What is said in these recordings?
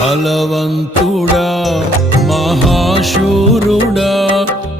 బలవంతుడా మహాశూరుడా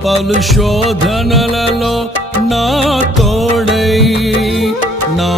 పలు శోధనలలో నా తోడై నా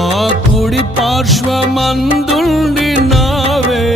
కుడి పార్శ్వమందుండి నావే.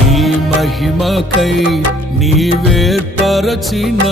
నీ మహిమకై నీవేర్పరచిన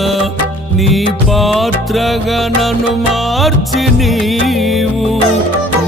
నీ పాత్రగా నన్ను మార్చి నీవు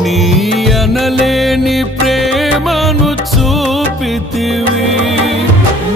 నీ అనలేని ప్రేమను చూపితివి.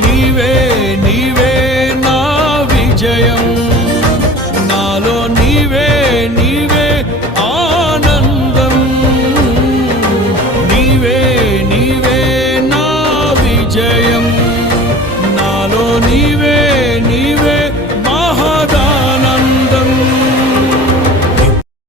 నీవే